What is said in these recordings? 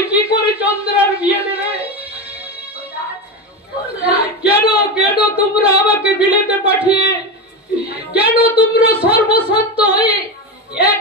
তুমি কি করে চন্দ্রার বিয়ে দেবে? কেন কেন তোমরা আমাকে বিলেতে পাঠিয়ে, কেন তোমরা সর্বশান্ত হয়ে এক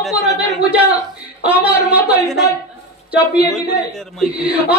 অপরাধের বোঝা আমার মাথায় চাপিয়ে দিলে?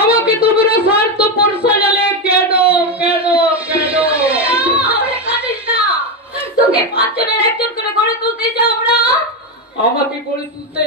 আমাকে তোমরা স্বার্থপর সাজালে কেন কেন কেন? তোকে পাঁচজনের একজন করে গড়ে তুলতে চাও আমরা, আমাকে গড়ে তুলতে,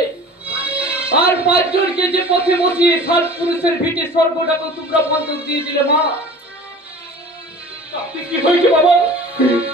আর পাঁচজনকে যে পথে বসিয়ে সাত পুরুষের ভিটে স্বর্গটাকে তোমরা বন্ধক দিয়ে দিলে। মা, কি হয়েছে বাবা?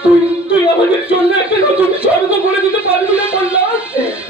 তুই তুই আমাদের জন্য একটা নতুন স্বর্গ করে দিতে পারবি না? বললাম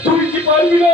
তুই কি পারবি না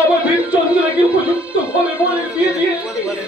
আমাদের চন্দ্রকে উপযুক্ত ভাবে বলে দিয়ে দিয়ে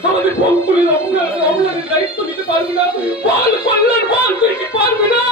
আমাদের ভক্তদের অপরাধের দায়িত্ব নিতে পারবি না? বল বললেন, বল তুই কি পারবি না?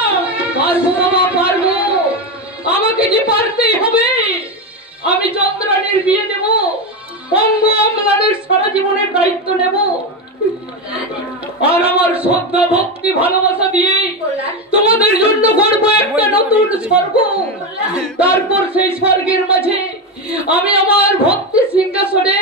পারবো বাবা, পারবো। আমাকে যে পারতেই হবে। আমি চন্দ্রানীর বিয়ে দেব, অঙ্গ অম্লানের সারা জীবনের দায়িত্ব নেব, আর আমার শ্রদ্ধা ভক্তি ভালোবাসা দিয়ে তোমাদের জন্য গড়বো একটা নতুন স্বর্গ। তারপর সেই স্বর্গের মাঝে আমি আমার ভক্তি সিংহাসনে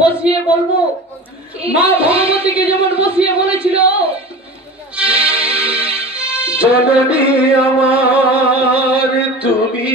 বসিয়ে বলবো, মা ভগবতীকে যেমন বসিয়ে বলেছিল, জননী আমার তুমি,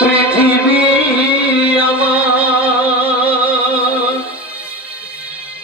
পৃথিবী আমার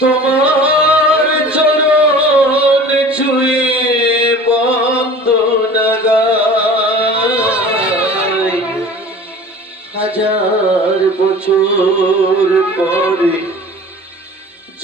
তোমার চরণ ছুঁয়ে বন্দনা গাই। হাজার বছর পরে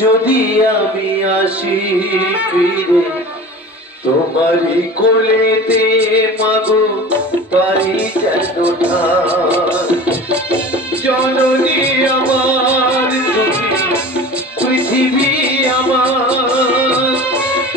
যদি আমি আসি ফিরে তোমারই কোলেতে মাগো পাই যেন ঠাঁই। জননী আমার তুমি, পৃথিবী আমার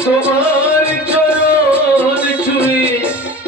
তোমার চরণ ছুঁয়ে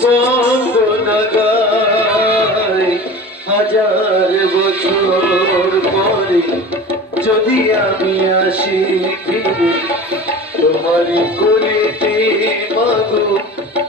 বন্দনা গাই। হাজার বছর পরে যদি আমি আসি ফিরে তোমারই কোলেতে মাগো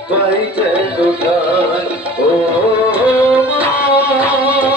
পাই যেন ঠাঁই। ও মা, ও মা,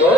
ও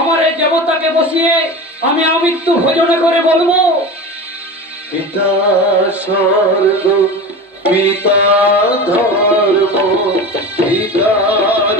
আমার এই দেবতাকে বসিয়ে আমি আমৃত্যু ভোজনা করে বলবো, পিতা স্বর্গ, পিতা ধর্ম, পিতা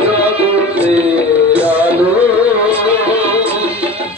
জগতের আলো,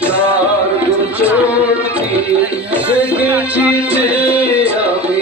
তার চোখে দেখেছি যে আমি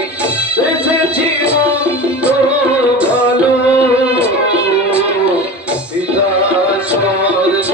এসেছি মন্দ ভালো। পিতা স্বর্গ,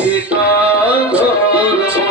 পিতা ধর্ম,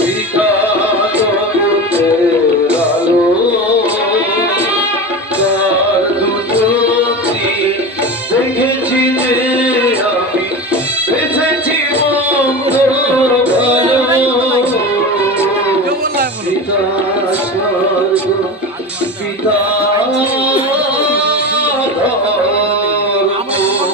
পিতা জগতের আলো, তার দুচোখে দেখেছি যে আমি এসেছি মন্দ ভালো। পিতা স্বর্গ, পিতা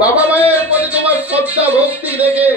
বাবা মায়ের প্রতি তোমার শ্রদ্ধা ভক্তি দেখে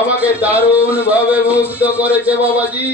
আমাকে দারুণ ভাবে মুগ্ধ করেছে বাবাজি।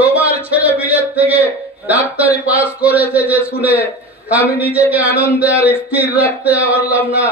তোমার ছেলে বিলেত থেকে ডাক্তারি পাস করেছে যে শুনে আমি নিজেকে আনন্দে আর স্থির রাখতে পারলাম না,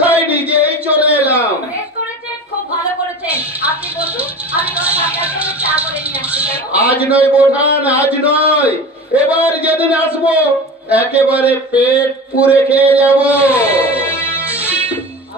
তাই নিজেই চলে এলাম। খুব ভালো করেছেন আপনি। বসুন, আমি আপনার জন্য চা করে নিয়ে আসছি। আজ নয় বোঠান, আজ নয়, এবার যেদিন আসবো একেবারে পেট পুরে খেয়ে যাব।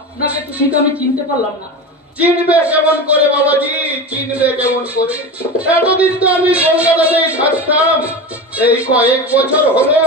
আপনাকে তো ঠিক আমি চিনতে পারলাম না। চিনবে কেমন করে বাবাজি, চিনবে কেমন করে? এতদিন তো আমি কলকাতাতেই থাকতাম, এই কয়েক বছর হলো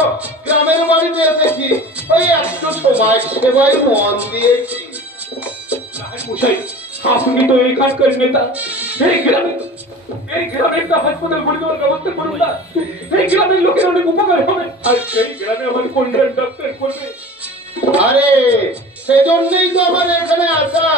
গ্রামের বাড়িতে এসেছি, ওই একটু সময় সেবাই মন দিয়েছি। আপনি তো এখানকার নেতা, এই গ্রামে একটা হাসপাতাল করে দেওয়ার ব্যবস্থা করুন না। এই গ্রামের লোকের অনেক উপকার হবে, আর এই গ্রামে আমার কোন ডাক্তার করবে? আরে সেজন্যই তো আমার এখানে আসা।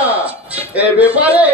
এ ব্যাপারে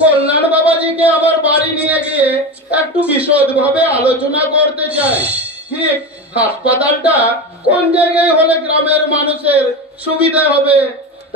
কল্যাণ বাবাজিকে আমার বাড়ি নিয়ে গিয়ে একটু বিশদভাবে আলোচনা করতে চাই। ঠিক হাসপাতালটা কোন জায়গায় হলে গ্রামের মানুষের সুবিধা হবে,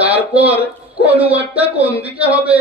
তারপর কোন ওয়ার্ডটা কোন দিকে হবে,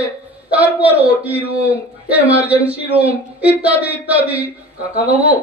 তারপর ওটি রুম, এমার্জেন্সি রুম ইত্যাদি ইত্যাদি। কাকা বাবু,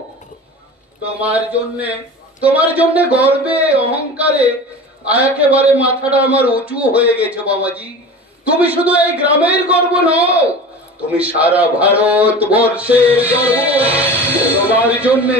তোমার জন্য গর্বে অহংকারে একেবারে মাথাটা আমার উঁচু হয়ে গেছে বাবাজি। তুমি শুধু এই গ্রামের গর্ব নও, তুমি সারা ভারত বর্ষের গর্ব। তোমার জন্য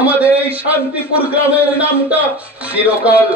আমাদের এই শান্তিপুর গ্রামের নামটা চিরকাল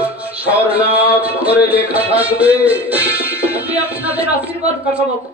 স্বর্ণাক্ষরে লেখা থাকবে। আমি আপনাদের আশীর্বাদ কাকা বাবু।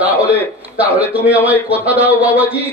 তাহলে তাহলে তুমি আমায় কথা দাও বাবাজি,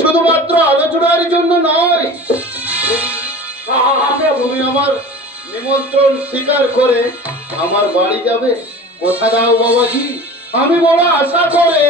শুধুমাত্র আলোচনার জন্য নয়, তুমি আমার নিমন্ত্রণ স্বীকার করে আমার বাড়ি যাবে। কথা দাও বাবাজি, আমি বড় আশা করে।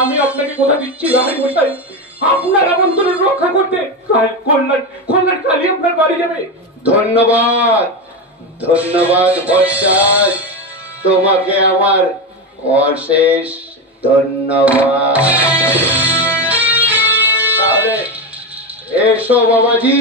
আমি আপনাকে কথা দিচ্ছি রানী মশাই, আপনার আমন্ত্রণ রক্ষা করতে কল্যাণ কালী আপনার বাড়ি যাবে। ধন্যবাদ ধন্যবাদ ভট্টাচ, তোমাকে আমার অশেষ ধন্যবাদ। তাহলে এসো বাবাজি,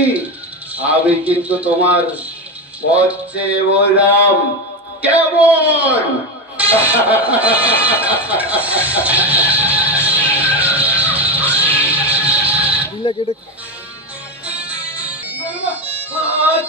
আমি কিন্তু তোমার পথে বললাম কেমন?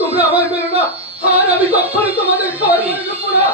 তোমরা আমার মেরো না, আর আমি কখনো তোমাদের খাবার দেবো না,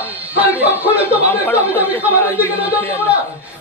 আর কখনো তোমাদের আমি খাবার দিকে না যাবো না,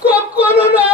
কখনো না।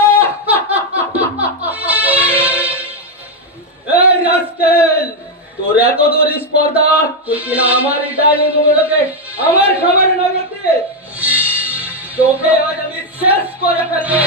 এই রাস্কেল, তোর এত দূর স্পর্ধা, তুই কিনা আমার এই ডাইনিং রুমে আমার খাবার না যেতে, তোকে আজ আমি শেষ করে ফেলবো।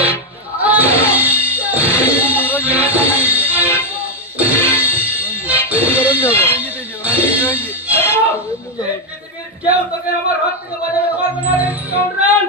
কেউ তোকে আমার হাত থেকে বাজাতে পারবে না রে চন্দ্রন।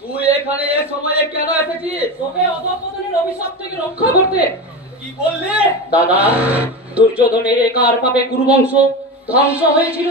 তুই এখানে এ সময়ে কেন এসেছিস? তোকে অধঃপতনের অভিশাপ থেকে রক্ষা করতে। কি বললি? দাদা, দুর্যোধনের একার পাপে কুরুবংশ ধ্বংস হয়েছিল।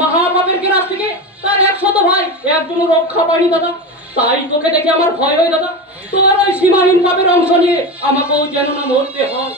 মহাপাপের গ্রাস থেকে তার 100 ভাই একজনও রক্ষা পায়নি দাদা। তাই তোকে দেখে আমার ভয় হয় দাদা, তোমার ওই সীমাহীন পাপের অংশ নিয়ে আমাকেও যেন না মরতে হয়।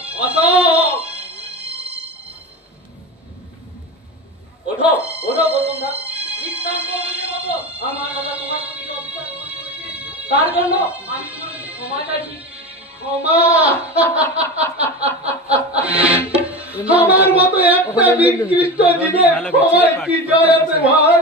ওঠো ওঠো বললাম না, আমার দাদা তোমার প্রতি অবিচার করেছে, তার জন্য আমি তোমার কাছে ক্ষমা চাইছি। ক্ষমা? আমার মতো একটা নিকৃষ্ট জীবের ক্ষমায় কি যায় আছে ভাই?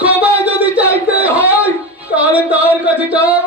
ক্ষমা যদি চাইতে হয় তাহলে তার কাছে যাও,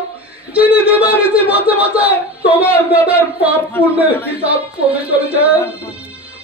যিনি দেবানিসি বসে বসে তোমার দাদার পাপ পুণ্যের হিসাব করে চলেছেন,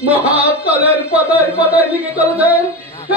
মহাকালের পাতায় পাতায় লিখে চলেছেন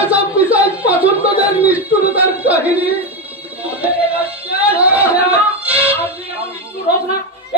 এসব পিশাচ পাষণ্ডদের নিষ্ঠুরতার কাহিনী।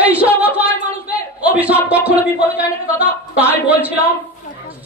এইসব অসহায় মানুষদের অভিশাপ কখনো বিফলে যায় না দাদা, তাই বলছিলাম।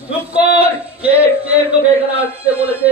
চুপ কর, কে কে তোকে এখানে আসতে বলেছে?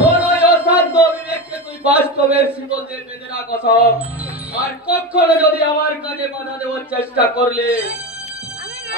তোর ওই অসাধ্য বিবেককে তুই বাস্তবের শিকল দিয়ে বেঁধে রাখ সব। আর কখনো যদি আমার কাজে বাধা দেওয়ার চেষ্টা করলে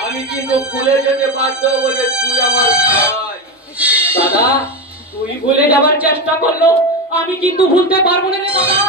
আমি কিন্তু ভুলে যেতে বাধ্য হবো যে তুই আমার ভাই। দাদা, তুই ভুলে যাবার চেষ্টা করলো আমি কিন্তু ভুলতে পারবো না রে দাদা।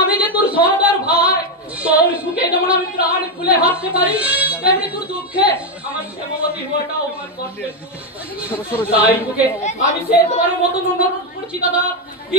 আমি যে তোর সহদর ভাই, তোর সুখে যেমন আমি প্রাণ খুলে হাসতে পারি, তেমনি তোর দুঃখে আমার প্রেমবতী হওয়াটাও আমার কর্তব্য। তাই তোকে আমি সেই তোমার মতন অনুরোধ করছি দাদা,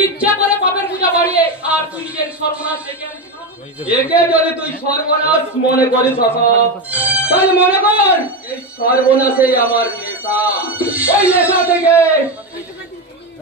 ইচ্ছা করে পাপের পূজা বাড়িয়ে আর তুই নিজের সর্বনাশ ডেকে আনিস না। একে যদি তুই সর্বনাশ মনে করিস তাহলে মনে কর এই সর্বনাশই আমার নেশা। ওই নেশা থেকে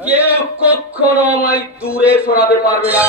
কেউ কখনো আমায় দূরে সরাতে পারবে না।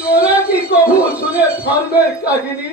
তোরা কি কবু শুনে ধর্মের কাহিনী?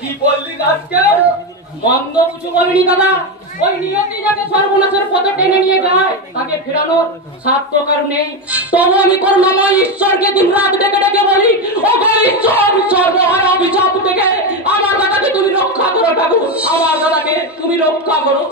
কি বললি আজকে? মন্দ কিছু বলিনি দাদা, ওই নিয়তি যাকে সর্বনাশের পথে টেনে নিয়ে যায় তাকে ফেরানোর সাধ্য কারণ নেই। তবু আমি করুণাময় ঈশ্বরকে দিন রাত ডেকে ডেকে বলি, ও ঈশ্বর, সর্বহারা অভিশাপ থেকে আমার দাদাকে তুমি রক্ষা করো ঠাকুর, আমার দাদাকে তুমি রক্ষা করো।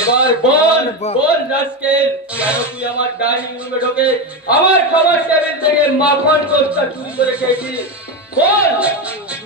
এবার বল বল রাস্কেল, কেন তুই আমার ডাইনিং রুমে ঢোকে আমার খাবার টেবিল থেকে মাখন টোস্টটা চুরি করে খেয়েছিস? বল।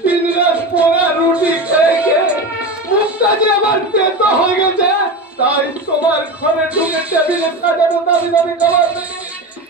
দিন রাত পোড়া রুটি খেয়ে খেয়ে মুখটা যে আমার তেতো হয়ে গেছে, তাই তোমার ঘরে ঢুকে টেবিলে সাজানো দামি দামি খাবার দেখে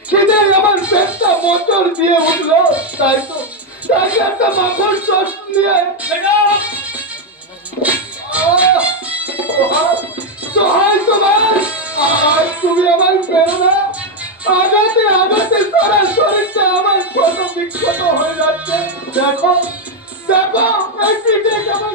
খিদে আমার পেটটা মোচড় দিয়ে উঠলো, তাই একটা মাখন টোস্ট নিয়ে সহায় তোমার। আর তুমি আমার বেরো না, আগাতে আগাতে সারা শরীরটা আমার ক্ষত বিক্ষত হয়ে যাচ্ছে। দেখো দেখো পিঠে কেমন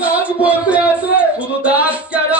দাগ বসে আছে। শুধু দাঁত কেন,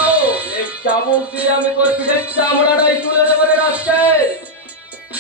এই চাবুক দিয়ে আমি তোর পিঠের চামড়াটাই তুলে দেবো রে রাস্কেল।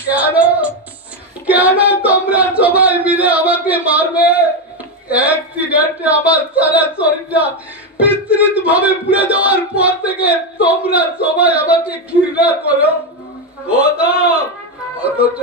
কেন কেন তোমরা সবাই মিলে আমাকে মারবে? অ্যাক্সিডেন্টে আমার সারা শরীরটা বিস্তৃত ভাবে পুড়ে যাওয়ার পর থেকে তোমরা সবাই আমাকে ঘৃণা করো। গৌতম, অথচ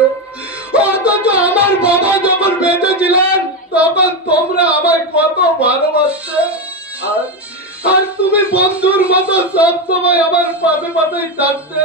অথচ আমার বাবা যখন বেঁচে ছিলেন তখন তোমরা আমায় কত ভালোবাসতে, আর আর তুমি বন্ধুর মতো সব সময় আমার পাশে পাশেই থাকতে।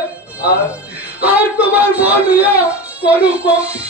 আর তোমার বোন রিয়া কোনো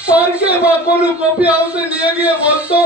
পার্কে বা কোনো কফি হাউসে নিয়ে গিয়ে বলতো,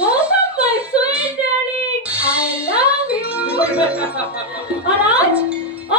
Goutam my sweet darling, I love you. আর আজ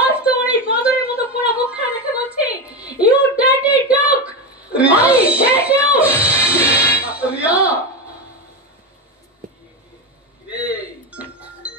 আজ তোমার এই বাদরের মতো পোড়া মুখটা দেখে বলছি, you dirty dog, I hate you. Riya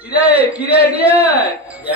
কিরে কিরে দিয়ে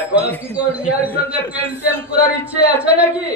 এখনো কি তোর রিয়ার সঙ্গে প্রেম টেম করার ইচ্ছে আছে নাকি?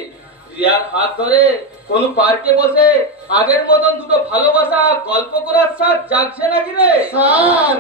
রিয়ার হাত ধরে কোন পার্কে বসে আগের মতন দুটো ভালোবাসা গল্প করার স্বাদ জাগছে নাকি রে? স্যার,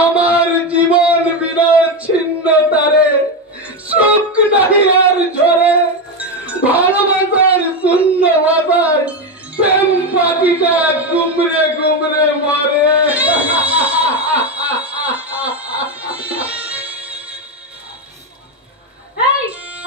আমার জীবন বিচ্ছিন্ন তারে সুখ নাহি আর ঝরে, ভালোবাসার শূন্য বাতাস প্রেম পাখিটা গুমরে গুমরে মরে। এই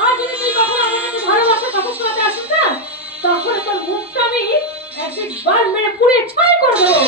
আজ যদি তুই কখনো আমার কাছে ভালোবাসা কথা শোনাতে আসিস না, তাহলে তোর মুখটা আমি অ্যাসিড বাল মেরে পুড়িয়ে ছাই করে দেবো।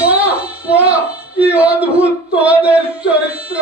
বাহ, বাহ, কি অদ্ভুত তোমাদের চরিত্র।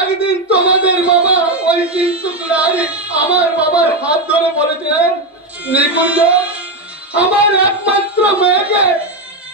একদিন তোমাদের বাবা ওই কিন্তু আমার বাবার হাত ধরে বলেছিলেন, নিকুঞ্জ আমার একমাত্র মেয়েকে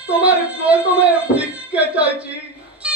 তোমার গৌতমে ভিক্ষে চাইছি।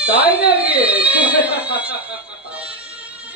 তাই নাকি?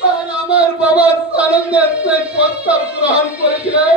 আর আমার বাবা আনন্দের সেই প্রস্তাব গ্রহণ করেছিলেন।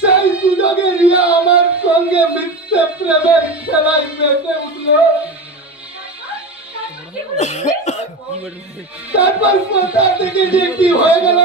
সেই সুযোগে রিয়া আমার সঙ্গে মিথ্যে প্রেমের খেলায় মেতে উঠল। তারপর কোথা থেকে যে কি হয়ে গেল,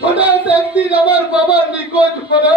হঠাৎ একদিন আমার বাবা নিখোঁজ হলো।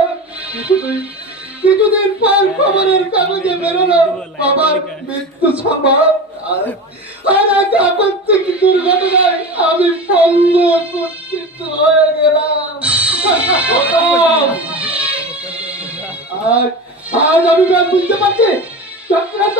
কিছুদিন পর খবরের কাগজে বেরোলো বাবার মৃত্যু সংবাদ। আর এক আকস্মিক দুর্ঘটনায় আমি পঙ্গু কুৎসিত হয়ে গেলাম। আজ আমি বুঝতে পারছি চক্রান্ত,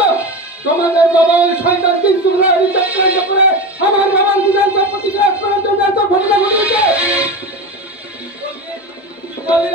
তোমাদের বাবা ওই শয়তান কিন্তু চক্রান্ত করে আমার বাবার বিধান প্রতিকার করার জন্য এত ঘটনা ঘটেছে।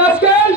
রাস্কেল,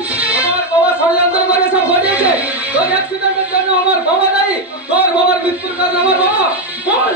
আমার বাবা ষড়যন্ত্র করে সব ঘটিয়েছে। তোর অ্যাক্সিডেন্টের জন্য আমার বাবা দায়ী, তোর বাবার মৃত্যুর কারণে আমার বাবা। বল।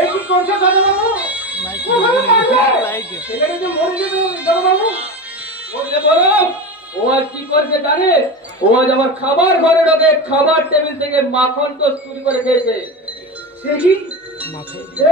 এই কি করছে দাদাবাবু? এখানে যে মরে যাবে দাদাবাবু। বললে বলো, ও আজ কি করছে জানিস? ও আজ আমার খাবার ঘরে ঢোকে খাবার টেবিল থেকে মাখন টোস্ট চুরি করে খেয়েছে। সে কি?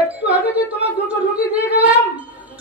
একটু আগে যে তোমার দুটো রুটি দিয়ে গেলাম,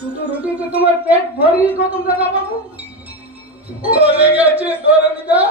দুটো রুটিতে তোমার পেট ভরিয়ে গেল দাদাবাবু। ভরে গেছে ধরণীদা,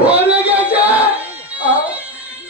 ভরে গেছে।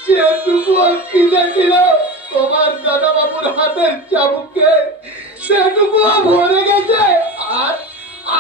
যেটুকু কিনে ছিল তোমার দাদাবাবুর হাতের চাবুকে, সেটুকু ভরে গেছে। আর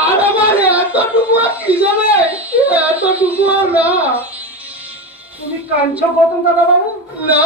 আর আমার এতটুকু কি যাবে? এতটুকু না। তুমি কাঁদছো গৌতম দাদাবাবু? না,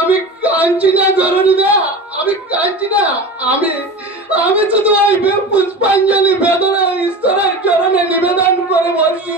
আমি কাঁদছি না ধরণীদা, আমি কাঁদছি না। আমি শুধু ওই পুষ্পাঞ্জলি বেদনা ঈশ্বরের চরণে নিবেদন করে বলছি,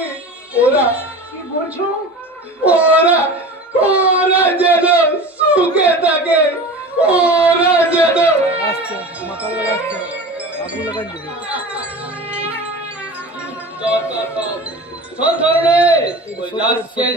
ওরা কি বলছো? ওরা ওরা যেন সুখে থাকে, ওরা যেন আসছে মাথা গেল আসছে আগুন লাগাই দিবে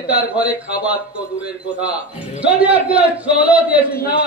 তার ঘরে খাবার তো দূরের কথা, যদি এক গ্লাস জলও দিয়েছিস না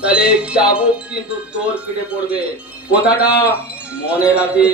তাহলে এই চাবুক কিন্তু তোর পিঠে পড়বে। কথাটা মনে রাখে।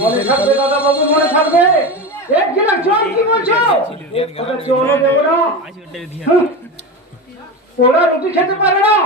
মনে থাকবে দাদা বাবু, মনে থাকবে। এক গিলাস জল কি বলছো? ওটা জলও দেবো না। ওরা রুটি খেতে পারে না,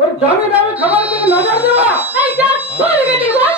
ওর দামি দামি খাবার দিকে নজর দেওয়া। এই যা চলে গেলি বল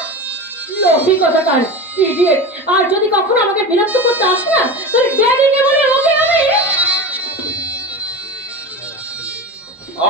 লোভী কথাকার ইডিয়েট। আর যদি কখনো আমাকে বিরক্ত করতে আসে না তোর ড্যাডিকে বলে ওকে আমি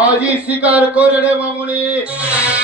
আজই স্বীকার করে রে মামুনি,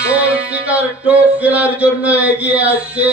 তোর শিকার টোপ গেলার জন্য এগিয়ে আসছে।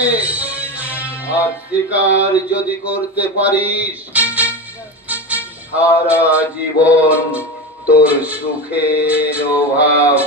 আর শিকার যদি করতে পারিস, সারা জীবন তোর সুখের অভাব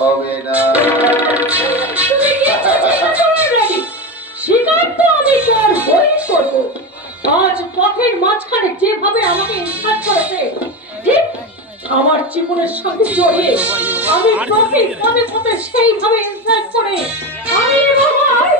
হবে না। শিকার তো আমি করবই করবো। আজ পথের মাঝখানে যেভাবে আমাকে ইনসাল্ট করেছে, ঠিক আমার জীবনের সঙ্গে জড়িয়ে আমি তোকে পদে পদে সেইভাবে ইনসাল্ট করে আমি আমার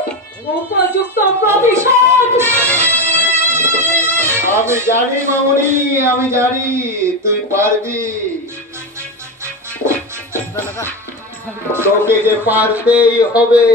উপযুক্ত প্রতিশোধ। আমি জানি মামুনি, আমি জানি তুই পারবি। তোকে যে পারতেই হবে।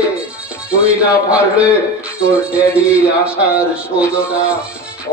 তুই না পারলে তোর ড্যাডির আশার সৌদটা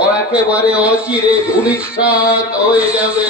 ও একেবারে অচিরে ধূলিসাৎ হয়ে যাবে।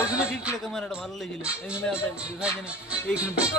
ওখানে ঠিক ছিল, ক্যামেরাটা ভালো লেগেছিল। এখানে আর দেখা যায় না, এইখানে বসতে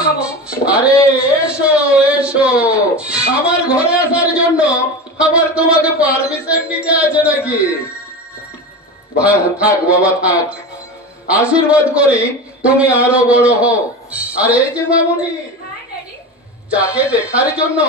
আরাম। আরে এসো এসো, আমার ঘরে আসার জন্য আবার তোমাকে পারমিশন নিতে আছে নাকি? থাক বাবা থাক, আশীর্বাদ করি তুমি আরো বড় হও। আর এই যে মামুনি, যাকে দেখার জন্য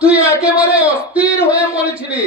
তুই একেবারে অস্থির হয়ে পড়েছিলি,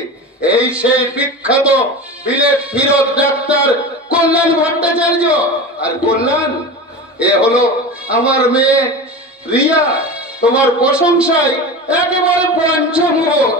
এই সেই বিখ্যাত বিলেত ফিরত ডাক্তার কল্যাণ ভট্টাচার্য। আর কল্যাণ, এ হলো আমার মেয়ে রিয়া, তোমার প্রশংসায় একেবারে পঞ্চমুখ।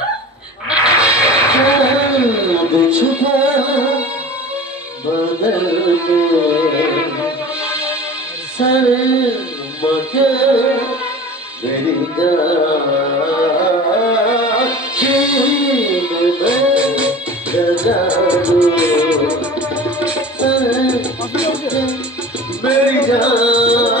मेरी जान,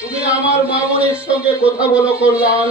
তুমি আমার মামনির সঙ্গে কথা বলো কল্যাণ।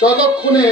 ততক্ষণে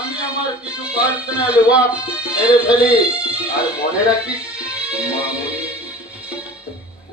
আমি আমার কিছু পার্সোনাল ওয়ার্ক সেরে ফেলি। আর মনে রাখিস মামনি,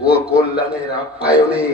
ও কল্যাণের আপ্যায়নে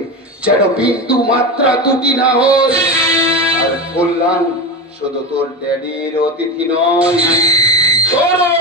যেন বিন্দু মাত্রা ত্রুটি না হয়। আর কল্যাণ শুধু তোর ড্যাডির অতিথি নয়, তোরও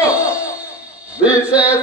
বিশেষ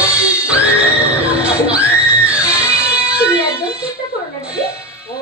অতিথি। তুমি একদম চিন্তা করো না ড্যাডি। ও,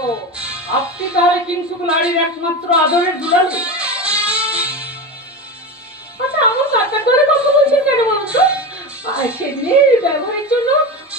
আপনি তাহলে কিংসুক লাড়ির একমাত্র আদরের দুলালি। আচ্ছা আমার কাকার ধরে কথা বলছেন কেন বলুন তো? আর সেদিনের ব্যবহারের জন্য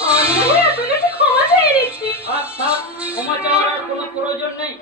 আমি আপনার কাছে ক্ষমা চেয়ে নিচ্ছি। আচ্ছা, ক্ষমা চাওয়ার আর কোনো প্রয়োজন নেই।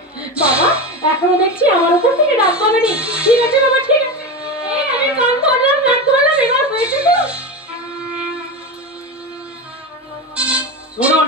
বাবা এখনো দেখছি আমার উপর থেকে রাগ কমেনি। ঠিক আছে বাবা, ঠিক আছে। এই আমি কান ধরলাম, নাক ধরলাম, এবার হয়েছে তো। শুনুন,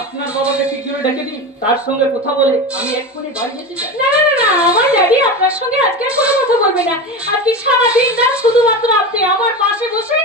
আপনার বাবাকে শীঘ্রই ডেকে দিন, তার সঙ্গে কথা বলে আমি এক্ষুনি বাড়ি যেতে চাই। না না না না, আমার ড্যাডি আপনার সঙ্গে আজকে আর কোনো কথা বলবে না। আজকে সারাদিন না শুধুমাত্র আপনি আমার পাশে বসে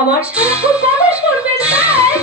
আমার সারাক্ষণ কথা শুনবেন, তাই?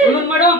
শুনুন ম্যাডাম,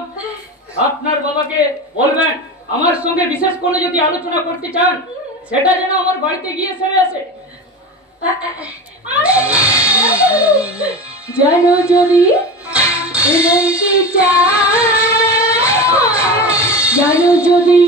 আপনার বাবাকে বলবেন আমার সঙ্গে বিশেষ কোনো যদি আলোচনা করতে চান সেটা যেন আমার বাড়িতে গিয়ে সেরে আসে। জানো যদি এমনটি চায়, জানো যদি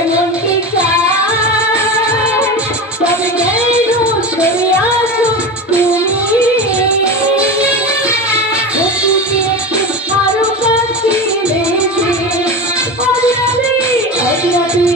এমনটি চায়, তবে কেন সরে আসো তুমি? অতীতে আরো কাছে লেগে অজাবে অজাবে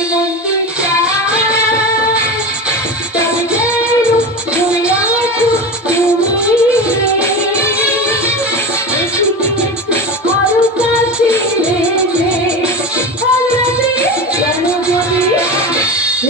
এমনটি চায়, তবে কেন সরে আসো তুমি? আরো কাছে লেগে অজাবে কেন যদি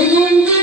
এমনটি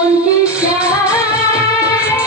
মন কি চায়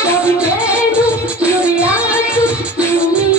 সবই বেদু জুড়ে আসু তুমি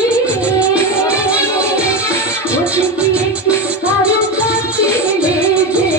ওকে কি একটু আরো কাছে লেগে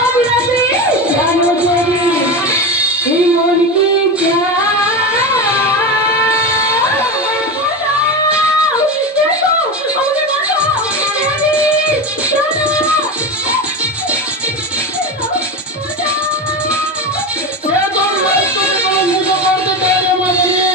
অবরাধে জানো যদি এই মন কি এ তোর রক্তকে কলঙ্কিত করতে চাই রে মামনি।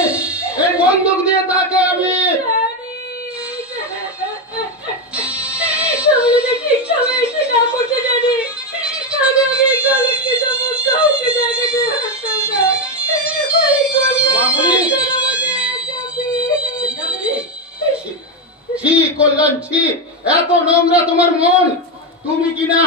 এই বন্দুক দিয়ে তাকে আমি ছি কল্যাণ ছি, এত নোংরা তোমার মন। তুমি কি না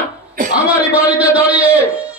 আমারই বাড়িতে দাঁড়িয়ে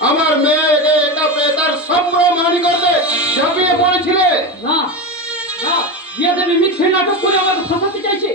আমার মেয়েকে একা পেয়ে তার সম্ভ্রম হানি করতে ঝাঁপিয়ে পড়েছিলে? না না, বিয়া দেবী মিথ্যে নাটক করে আমাকে ফাঁসাতে চাইছে।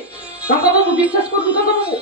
কাকাবাবু বিশ্বাস করুন কাকাবাবু,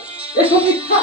এসব মিথ্যা।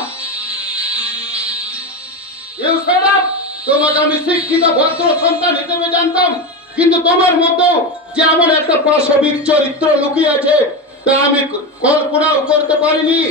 You shut up! তোমাকে আমি শিক্ষিত ভদ্র সন্তান হিসেবে জানতাম, কিন্তু তোমার মতো যে এমন একটা পাশবিক চরিত্র লুকিয়ে আছে তা আমি কল্পনাও করতে পারিনি।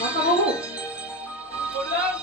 কাকাবাবু,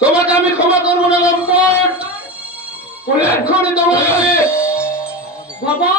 তোমাকে আমি ক্ষমা করবো না লম্পট। এক্ষুনি তোমাকে বাবা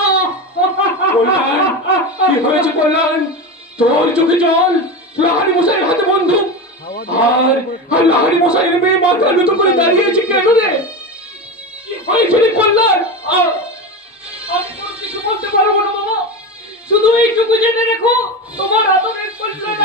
কল্যাণ, কি হয়েছে কল্যাণ? তোর চোখে জল, লাহারি মশাইয়ের হাতে বন্দুক, আর লাহারি মশাইয়ের মেয়ে মাথা নত করে দাঁড়িয়েছে কেন রে? কি হয়েছে রে কল্যাণ? আমি কোনো কিছু বলতে পারবো না বাবা, শুধু এইটুকু জেনে রেখো, তোমার আদরের কল্যাণ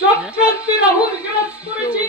চক্রান্তে রাহুল গ্রাস করেছি।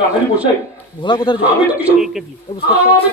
লাহারি মশাই, ভোলা কোথায় আমি তো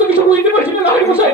কিছু বুঝতে পারছি না লাহারি মশাই।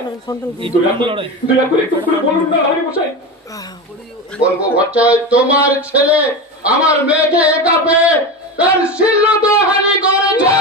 দয়া করে একটু খুলে বলুন না লাহারি মশাই। বলবো ভট্টাই, তোমার ছেলে আমার মেয়েকে একা পেয়ে তার শিল্লত হানি করেছে।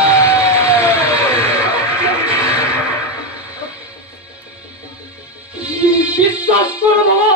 বিশ্বাস করো বাবা,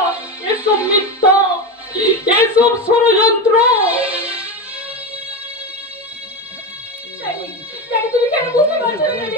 এসব মিথ্যা, এসব ষড়যন্ত্র। ড্যাডি, তুমি কেন বুঝতে পারছো না ড্যাডি?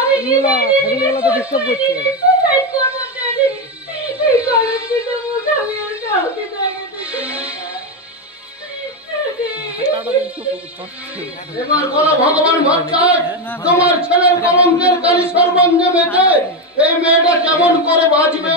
আমি নিজে ডিস্টার্ব করছে। সুসাইড করবো ড্যাডি। এই কলঙ্কিত মুখ আমি আর কাউকে দেখাতে চাই না। এবার বলো ভগবান ভট্টাই, তোমার ছেলের কলঙ্কের কালি সর্বাঙ্গে মেতে এই মেয়েটা কেমন করে বাঁচবে?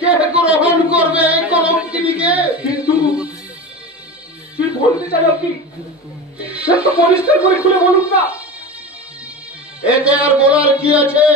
কে গ্রহণ করবে এই কলঙ্কিনীকে? কিন্তু কি বলতে চাই আপনি? সে তো পরিষ্কার করে খুলে বলুন না। এতে আর বলার কি আছে?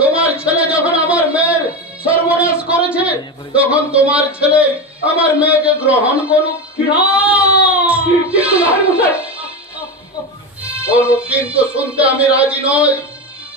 তোমার ছেলে যখন আমার মেয়ের সর্বনাশ করেছে, তখন তোমার ছেলে আমার মেয়েকে গ্রহণ করুক। না, কিন্তু লাহারি মশাই, কিন্তু শুনতে আমি রাজি নই।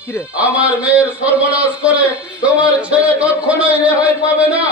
কিরে আমার মেয়ের সর্বনাশ করে তোমার ছেলে কখনোই রেহাই পাবে না।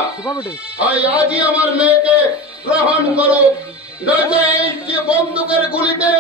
হয় আজই আমার মেয়েকে গ্রহণ করো, নয়তো এই যে বন্দুকের গুলিতে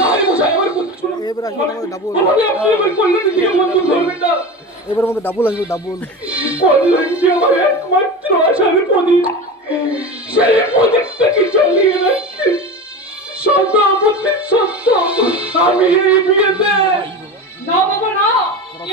লাহারি মশাই আমার কথা শুনুন। এবার আসবে আমাদের ডাবল, আমাকে আপনি আমার কল্যাণ দিয়ে বন্ধু ধরবেন না। এবার আমাদের ডাবল আসবে ডাবল। কল্যাণ যে আমার একমাত্র আশার প্রদীপ, সেই প্রদীপটাকে জ্বালিয়ে রাখতে সত্য আপত্তির সত্য আমি এই বিয়েতে না বাবা না,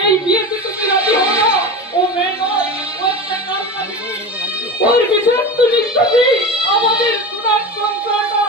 এই বিয়েতে তুমি রাজি হও না। ও মেয়ে নয়, ও একটা কালনাগিনী। ওর বিষাক্ত নিঃশ্বাসে আমাদের সোনার সংসারটা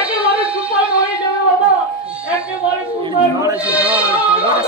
একেবারে সুপার হয়ে যাবে বাবা, একেবারে সুপার হয়ে যাবে।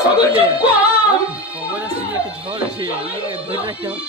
শুধু চুপ কর।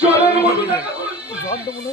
চলের মতো দেখা করে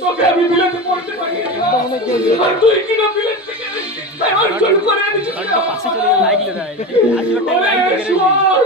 তোকে আমি বিলেতে পড়তে পাঠিয়েছিলাম, আর তুই কিনা বিলেত থেকে তাই অর্জন করে এনেছিস। ওরে ঈশ্বর,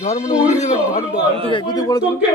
ঝড় মনে উড়ে যাবে, ঝড় দাও, আমি তোকে এগুতে বলে দেবো। তোকে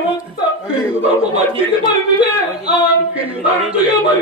অপমান দিতে পারিনি রে। আর তুই আমার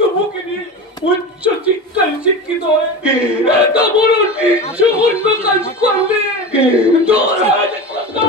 তবুকে নিয়ে উচ্চ শিক্ষায় শিক্ষিত হয়ে এত বড় নিঃস্ব অন্য কাজ করলে তোর আজ কথা।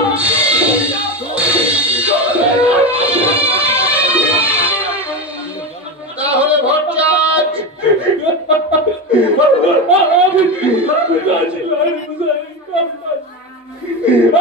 তাহলে ভট্টাচ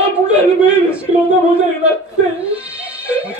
আপনার মেয়ের শ্লীলতা বজায় রাখতে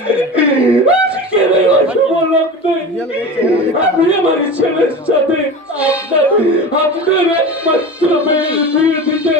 আজকের এই অশুভ লগ্নে আমি আমার ছেলের সাথে আপনার একমাত্র মেয়ের বিয়ে দিতে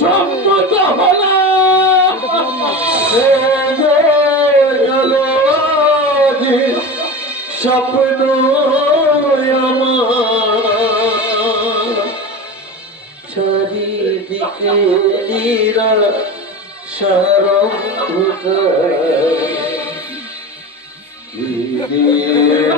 সম্মত হলাম। স্বপ্ন চারিদিকে নীরা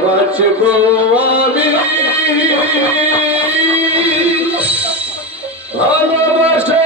বাঁচব আমি ভালোবাসা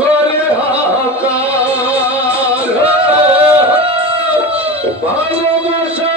করে হাহাকার, ভালোবাসা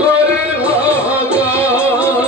করে হাহাকার,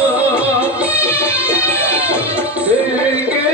ভেঙে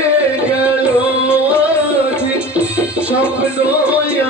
গেল আজ স্বপ্ন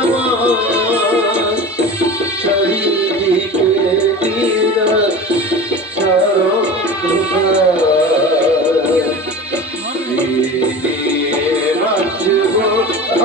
আমার চারিদিকে নীরা বাঁচব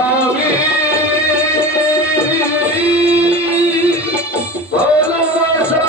আমি ভালোবাসা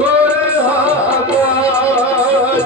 করে হাহাকার,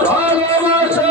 ভালোবাসা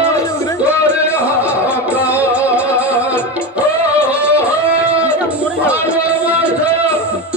করে হাহাকার, ভালোবাসা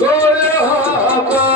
করে হাহাকার।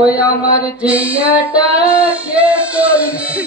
ওই আমার ঝিঙাটা কে করবি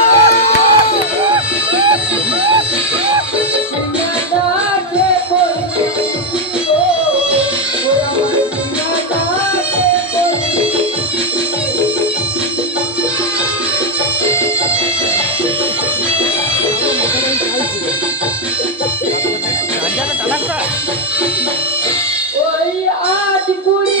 ওই আট কুড়ি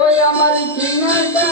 ওই আমার ঝিঙাটা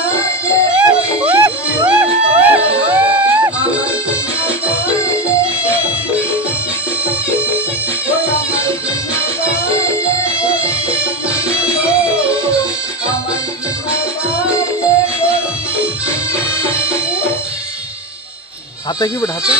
হাতে কি বেটা হাতে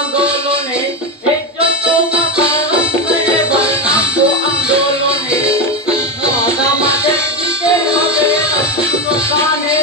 আন্দোলনে এই যত আন্দোলনে আমাদের দিতে হবে দোকানে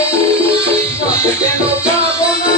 কেন পাবো না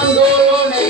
আন্দোলনে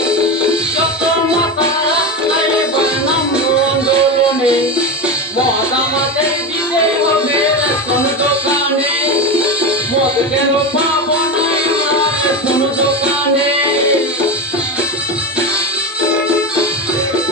যত মাথা রাস্তায় বানাবো আন্দোলনে মদ আমাদের দিতে হবে রেশন দোকানে মদ কেন পাবো না রেশন দোকানে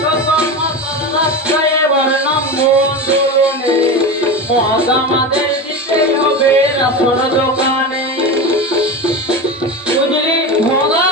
যত মাথা রাস্তায় বানাবো আন্দোলনে মদ আমাদের দিতে হবে রেশন দোকানে বুঝলি মদা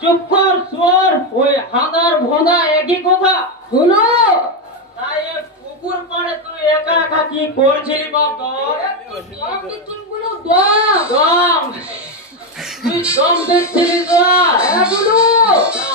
চুপ কর সোর ওই হাঁদার ভোঁদা একই কথা শুনো তাই পুকুর পাড়ে তুই একা একা কি করছিলি বাপ তুই দম দেখছিলি তো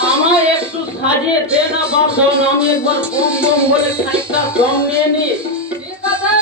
আমায় একটু সাজিয়ে দে না বাপ দাও না আমি একবার কম কম বলে খাইটা দম নিয়ে নি ঠিক আছে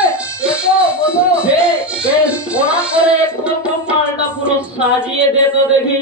বেশ বেশ ওরা করে একটু মালটা পুরো সাজিয়ে দে তো দেখি